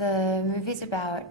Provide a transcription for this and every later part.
the movie's about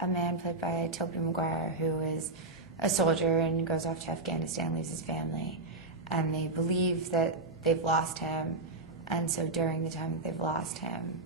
a man played by Tobey Maguire who is a soldier and goes off to Afghanistan, leaves his family, and they believe that they've lost him, and so during the time that they've lost him,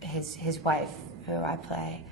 his wife, who I play,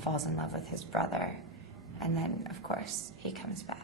falls in love with his brother, and then, of course, he comes back.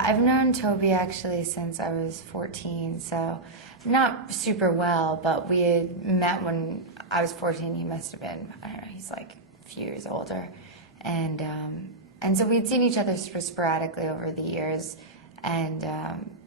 I've known Tobey actually since I was 14, so not super well, but we had met when I was 14. He must have been, I don't know, he's like a few years older. And so we'd seen each other sporadically over the years, and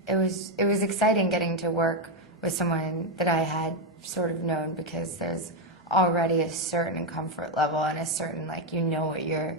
it was exciting getting to work with someone that I had sort of known, because there's already a certain comfort level and a certain, like, you know what you're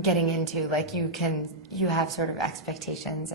getting into, like you have sort of expectations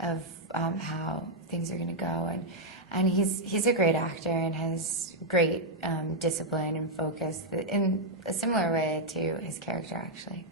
of how things are going to go, and he's a great actor and has great discipline and focus in a similar way to his character, actually.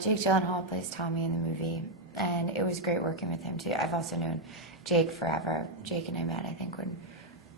Jake Gyllenhaal plays Tommy in the movie, and it was great working with him too. I've also known Jake forever. Jake and I met, I think, when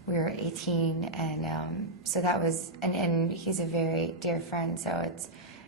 we were 18, and so that was, and he's a very dear friend, so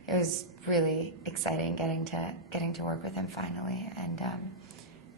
it was really exciting getting to work with him finally, and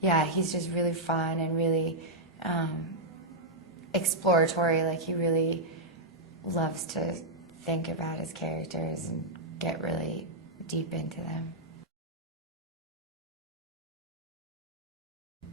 yeah, he's just really fun and really exploratory. Like, he really loves to think about his characters and get really deep into them.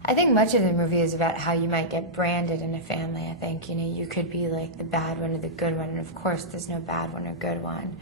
I think much of the movie is about how you might get branded in a family. I think, you know, you could be like the bad one or the good one, and of course there's no bad one or good one.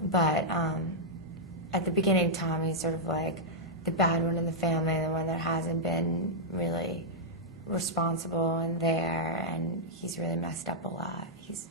But at the beginning, Tommy's sort of like the bad one in the family, the one that hasn't been really responsible and there, and he's really messed up a lot. He's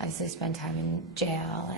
obviously spent time in jail,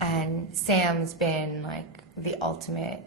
and Sam's been like the ultimate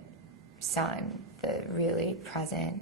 son, the really present,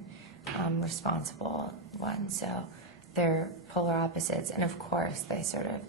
responsible one. So they're polar opposites, and of course they sort of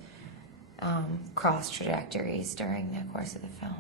cross trajectories during the course of the film.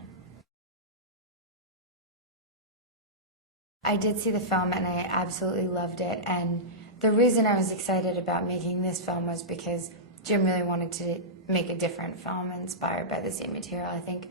I did see the film and I absolutely loved it, and the reason I was excited about making this film was because Jim really wanted to make a different film inspired by the same material. I think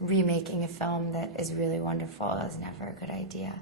remaking a film that is really wonderful is never a good idea.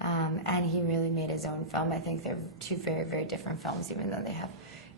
And he really made his own film. I think they're two very, very different films, even though they have,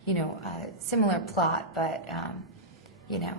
you know, a similar plot, but, you know,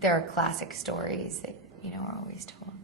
there are classic stories that, you know, are always told.